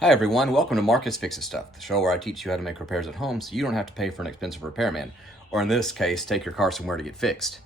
Hi everyone, welcome to Marcus Fixes Stuff, the show where I teach you how to make repairs at home so you don't have to pay for an expensive repairman, or in this case, take your car somewhere to get fixed.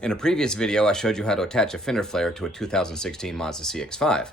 In a previous video, I showed you how to attach a fender flare to a 2016 Mazda CX-5.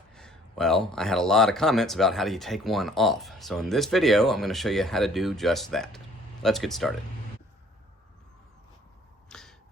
Well, I had a lot of comments about how do you take one off. So in this video, I'm going to show you how to do just that. Let's get started.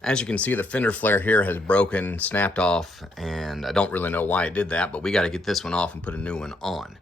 As you can see, the fender flare here has broken, snapped off, and I don't really know why it did that, but we got to get this one off and put a new one on.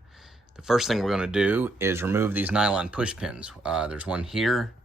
The first thing we're going to do is remove these nylon push pins. There's one here,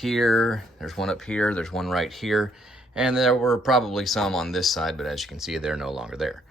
there's one up here, there's one right here, and there were probably some on this side, but as you can see, they're no longer there.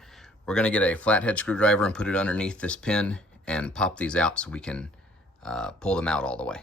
We're going to get a flathead screwdriver and put it underneath this pin and pop these out so we can pull them out all the way.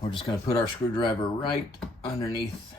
We're just going to put our screwdriver right underneath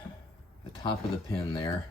the top of the pin there,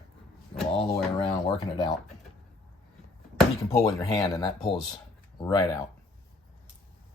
go all the way around, working it out. You can pull with your hand, and that pulls right out.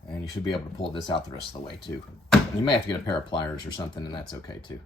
And you should be able to pull this out the rest of the way too. And you may have to get a pair of pliers or something, and that's okay too.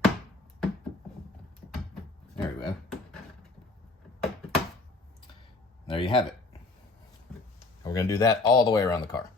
There we go. There you have it. And we're going to do that all the way around the car.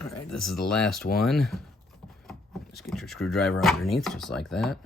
All right, this is the last one. Just get your screwdriver underneath, just like that.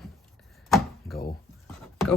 Go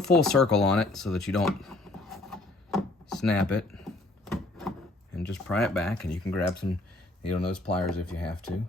full circle on it so that you don't snap it. And just pry it back, and you can grab some needle nose pliers if you have to.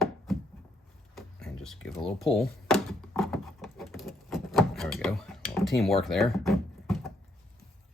And just give it a little pull. There we go. A little teamwork there.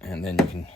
And then you can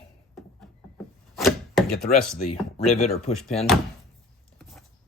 get the rest of the rivet or push pin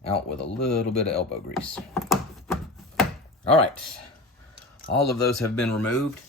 out with a little bit of elbow grease. All right. All of those have been removed.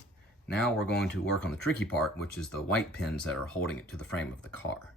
Now we're going to work on the tricky part, which is the white pins that are holding it to the frame of the car.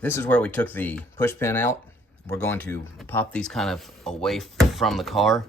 This is where we took the push pin out. We're going to pop these kind of away from the car,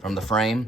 from the frame,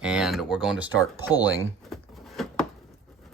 and we're going to start pulling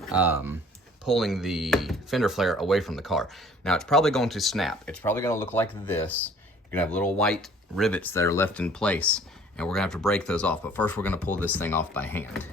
the fender flare away from the car. Now it's probably going to snap. It's probably going to look like this. You're going to have little white rivets that are left in place, and we're going to have to break those off. But first we're going to pull this thing off by hand.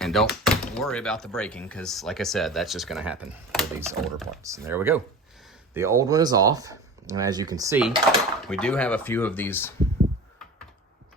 And don't worry about the breaking, because like I said, that's just going to happen with these older parts. And there we go. The old one is off, and as you can see, we do have a few of these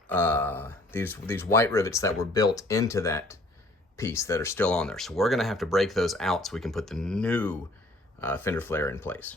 white rivets that were built into that piece that are still on there. So we're going to have to break those out so we can put the new fender flare in place.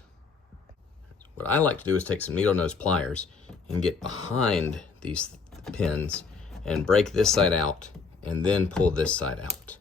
What I like to do is take some needle nose pliers and get behind these pins and break this side out and then pull this side out.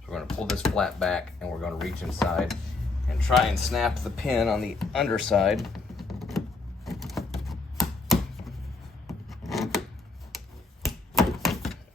So we're going to pull this flat back, and we're going to reach inside and try and snap the pin on the underside.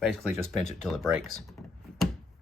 Basically just pinch it till it breaks,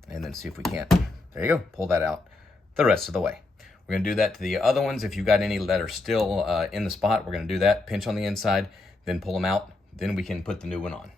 and then see if we can't. There you go, pull that out the rest of the way. We're going to do that to the other ones. If you've got any that are still in the spot, we're going to do that. Pinch on the inside, then pull them out. Then we can put the new one on.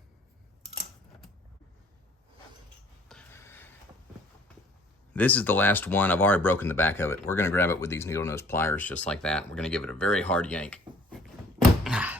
This is the last one. I've already broken the back of it. We're going to grab it with these needle nose pliers just like that. We're going to give it a very hard yank.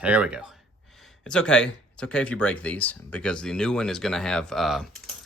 There we go. It's okay. It's okay if you break these, because the new one is going to have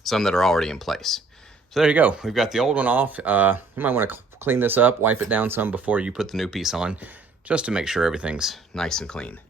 some that are already in place. So there you go. We've got the old one off. You might want to clean this up, wipe it down some before you put the new piece on, just to make sure everything's nice and clean.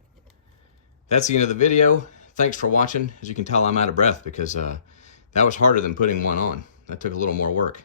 That's the end of the video. Thanks for watching. As you can tell, I'm out of breath because that was harder than putting one on. That took a little more work.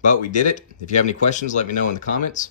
But we did it. If you have any questions, let me know in the comments.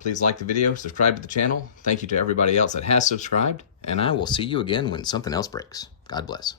Please like the video, subscribe to the channel. Thank you to everybody else that has subscribed, and I will see you again when something else breaks. God bless.